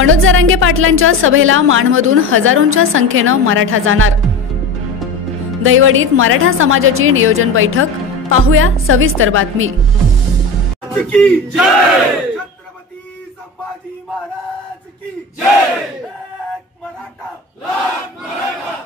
मनोज जरांगे पाटलांच्या सभेला माणमधून हजारोंच्या संख्येनं मराठा जाणार। दहिवडीत मराठा समाजाची नियोजन बैठक, पाहूया सविस्तर बातमी। छत्रपती संभाजी महाराज की जय।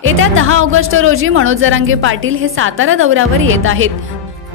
येत्या 10 ऑगस्ट रोजी मनोज जरांगे पाटील हे सातारा दौऱ्यावर येत आहेत।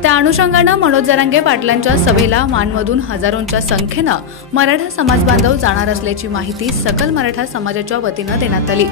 त्या अनुषंगाने मनोज जरांगे पाटलांच्या सभेला माणमधून हजारोंच्या संख्येनं मराठा समाज बांधव जाणार असल्याची माहिती सकल मराठा समाजाच्या वतीने देण्यात आली।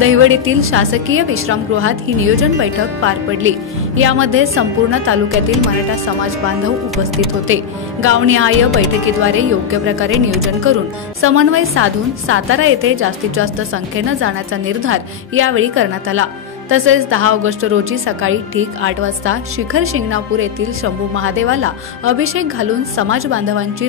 दहिवडीतील शासकीय विश्रामगृहात ही नियोजन बैठक पार पडली। यामध्ये संपूर्ण तालुक्यातील मराठा समाज बांधव उपस्थित होते। गावनिहाय बैठकीद्वारे योग्य प्रकारे नियोजन करून समन्वय साधून सातारा येथे जास्तीत जास्त संख्येने जाण्याचा निर्धार यावेळी करण्यात आला। तसेच 10 ऑगस्ट रोजी सकाळी ठीक 8 वाजता शिखर शिंगणापूर येथील शंभू महादेवाला अभिषेक घालून समाज बांधवांची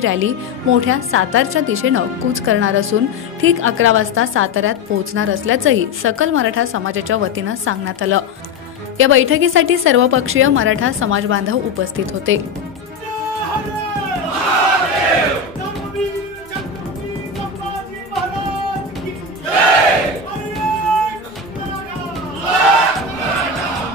रॅली मोठ्या सातारच्या दिशेनं कूच करणार असून ठीक 11 वाजता साताऱ्यात पोहोचणार असल्याचंही सकल मराठा समाजाच्या वतीनं सांगण्यात आलं। या बैठकीसाठी सर्वपक्षीय मराठा समाज बांधव उपस्थित होते।